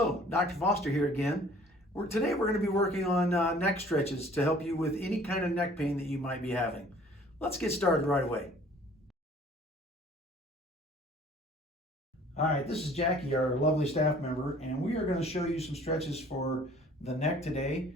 Hello, Dr. Foster here again. Today we're going to be working on neck stretches to help you with any kind of neck pain that you might be having. Let's get started right away. All right, this is Jackie, our lovely staff member, and we are going to show you some stretches for the neck today.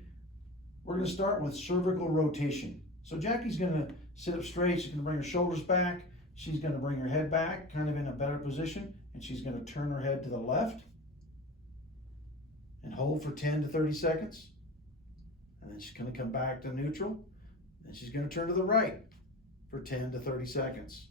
We're going to start with cervical rotation. So Jackie's going to sit up straight. She's going to bring her shoulders back. She's going to bring her head back, kind of in a better position, and she's going to turn her head to the left and hold for 10 to 30 seconds. And then she's going to come back to neutral. Then she's going to turn to the right for 10 to 30 seconds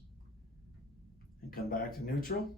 and come back to neutral.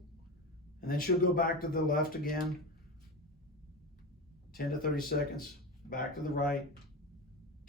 And then she'll go back to the left again, 10 to 30 seconds, back to the right,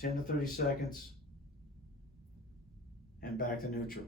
10 to 30 seconds, and back to neutral.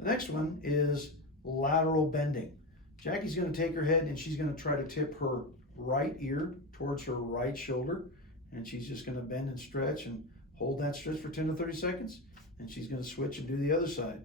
The next one is lateral bending. Jackie's going to take her head and she's going to try to tip her right ear towards her right shoulder, and she's just going to bend and stretch and hold that stretch for 10 to 30 seconds, and she's going to switch and do the other side,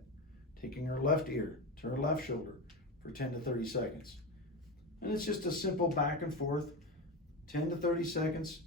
taking her left ear to her left shoulder for 10 to 30 seconds. And it's just a simple back and forth, 10 to 30 seconds,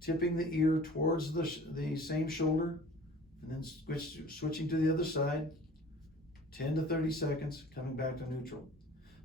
tipping the ear towards the same shoulder, and then switching to the other side, 10 to 30 seconds, coming back to neutral.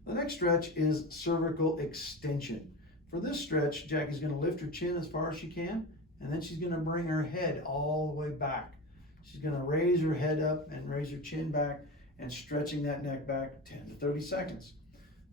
The next stretch is cervical extension. For this stretch, Jackie's going to lift her chin as far as she can, and then she's going to bring her head all the way back. She's going to raise her head up and raise her chin back and stretching that neck back 10 to 30 seconds.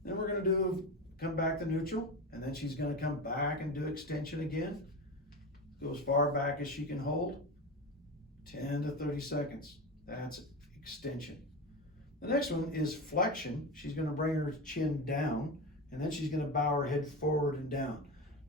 Then we're going to come back to neutral, and then she's going to come back and do extension again. Go as far back as she can hold, 10 to 30 seconds. That's extension. The next one is flexion. She's going to bring her chin down, and then she's going to bow her head forward and down.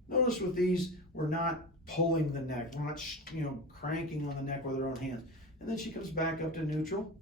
Notice with these, we're not pulling the neck. We're not, cranking on the neck with our own hands. And then she comes back up to neutral,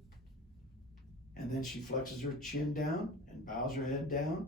and then she flexes her chin down and bows her head down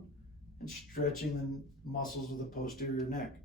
and stretching the muscles of the posterior neck.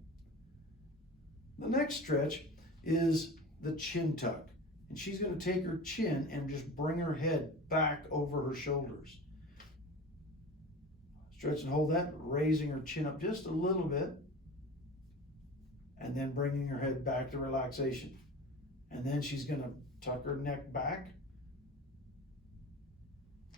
The next stretch is the chin tuck. And she's going to take her chin and just bring her head back over her shoulders. Stretch and hold that, raising her chin up just a little bit, and then bringing her head back to relaxation. And then she's going to tuck her neck back,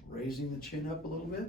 raising the chin up a little bit,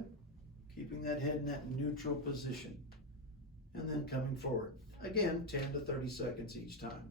keeping that head in that neutral position, and then coming forward. Again, 10 to 30 seconds each time.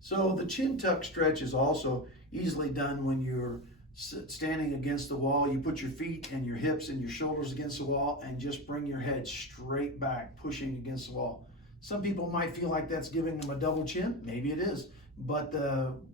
So the chin tuck stretch is also easily done when you're standing against the wall. You put your feet and your hips and your shoulders against the wall and just bring your head straight back, pushing against the wall. Some people might feel like that's giving them a double chin. Maybe it is. But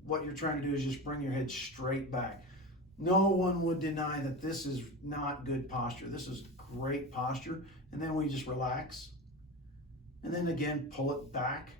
what you're trying to do is just bring your head straight back. No one would deny that this is not good posture. This is great posture. And then we just relax. And then again, pull it back,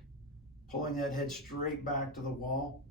pulling that head straight back to the wall.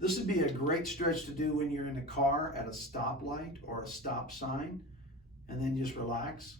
This would be a great stretch to do when you're in a car at a stoplight or a stop sign, and then just relax.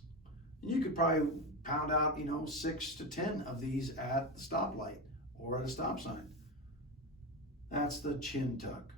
And you could probably pound out, 6 to 10 of these at the stoplight or at a stop sign. That's the chin tuck.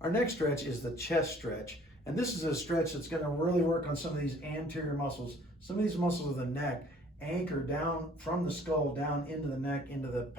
Our next stretch is the chest stretch. And this is a stretch that's going to really work on some of these anterior muscles. Some of these muscles of the neck anchor down from the skull down into the neck, into the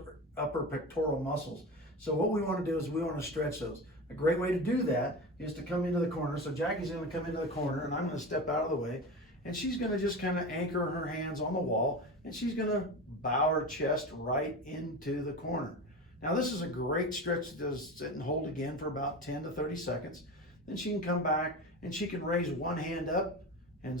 upper pectoral muscles. So what we want to do is we want to stretch those. A great way to do that is to come into the corner. So Jackie's going to come into the corner, and I'm going to step out of the way. And she's going to just kind of anchor her hands on the wall, and she's going to bow her chest right into the corner. Now this is a great stretch to sit and hold again for about 10 to 30 seconds. Then she can come back and she can raise one hand up and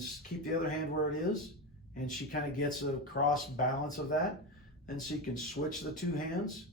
keep the other hand where it is. And she kind of gets a cross balance of that. Then she can switch the two hands.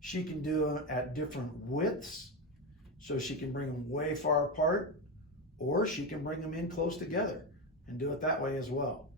She can do it at different widths. So she can bring them way far apart, or she can bring them in close together and do it that way as well.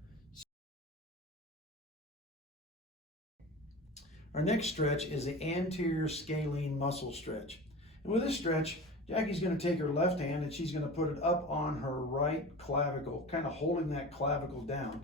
Our next stretch is the anterior scalene muscle stretch. And with this stretch, Jackie's going to take her left hand and she's going to put it up on her right clavicle, kind of holding that clavicle down.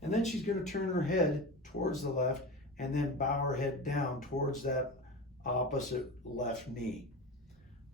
And then she's going to turn her head towards the left and then bow her head down towards that opposite left knee.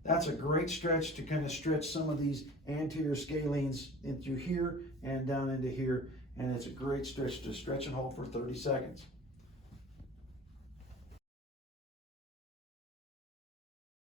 That's a great stretch to kind of stretch some of these anterior scalenes into here and down into here. And it's a great stretch to stretch and hold for 30 seconds.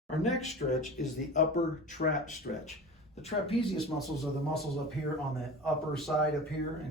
Our next stretch is the upper trap stretch. The trapezius muscles are the muscles up here on the upper side up here,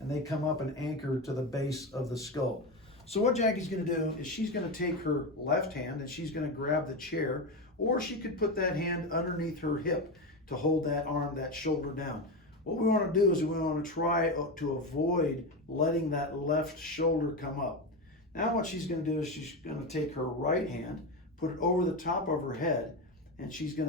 and they come up and anchor to the base of the skull. So what Jackie's going to do is she's going to take her left hand and she's going to grab the chair, or she could put that hand underneath her hip to hold that arm, that shoulder down. What we want to do is we want to try to avoid letting that left shoulder come up. Now what she's going to do is she's going to take her right hand, put it over the top of her head, and she's going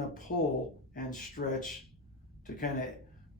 to pull and stretch to kind of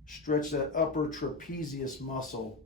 stretch that upper trapezius muscle.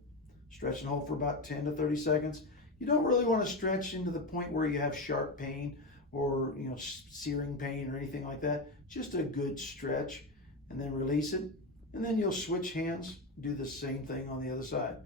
Stretch and hold for about 10 to 30 seconds. You don't really want to stretch into the point where you have sharp pain or searing pain or anything like that. Just a good stretch, and then release it. And then you'll switch hands, do the same thing on the other side.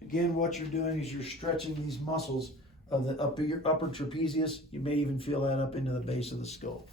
Again, what you're doing is you're stretching these muscles of the upper trapezius. You may even feel that up into the base of the skull.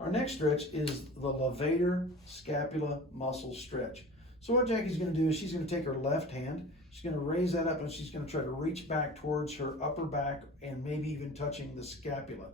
Our next stretch is the levator scapula muscle stretch. So what Jackie's going to do is she's going to take her left hand, she's going to raise that up, and she's going to try to reach back towards her upper back and maybe even touching the scapula.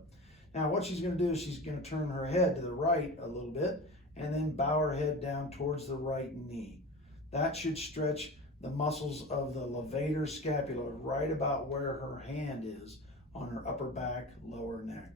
Now what she's going to do is she's going to turn her head to the right a little bit and then bow her head down towards the right knee. That should stretch the muscles of the levator scapula right about where her hand is on her upper back, lower neck.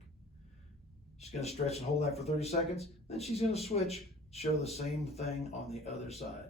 She's going to stretch and hold that for 30 seconds. Then she's going to switch, show the same thing on the other side.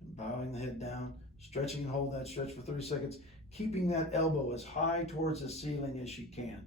And bowing the head down, stretching and hold that stretch for 30 seconds, keeping that elbow as high towards the ceiling as she can.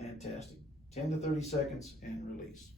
Fantastic. 10 to 30 seconds and release.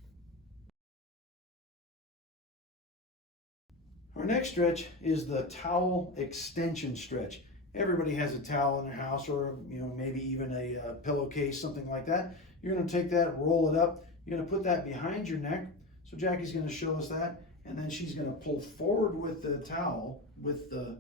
Our next stretch is the towel extension stretch. Everybody has a towel in their house, or maybe even a pillowcase, something like that. You're going to take that, roll it up. You're going to put that behind your neck. So Jackie's going to show us that, and then she's going to pull forward with the towel, with the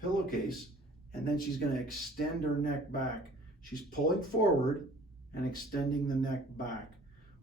pillowcase, and then she's going to extend her neck back. She's pulling forward and extending the neck back.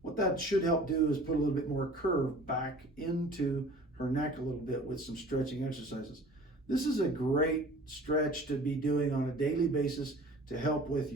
What that should help do is put a little bit more curve back into her neck a little bit with some stretching exercises. This is a great stretch to be doing on a daily basis to help with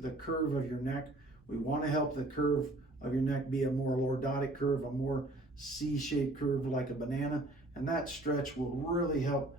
the curve of your neck. We want to help the curve of your neck be a more lordotic curve, a more C-shaped curve like a banana, and that stretch will really help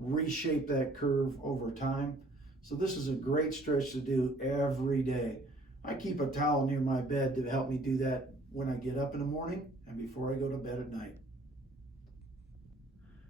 reshape that curve over time. So this is a great stretch to do every day. I keep a towel near my bed to help me do that when I get up in the morning and before I go to bed at night.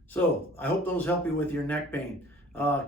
So I hope those help you with your neck pain.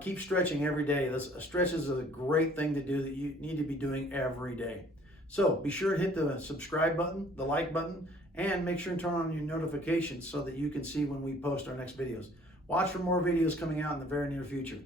Keep stretching every day. Stretch is a great thing to do that you need to be doing every day. So be sure to hit the subscribe button, the like button, and make sure and turn on your notifications so that you can see when we post our next videos. Watch for more videos coming out in the very near future.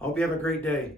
I hope you have a great day.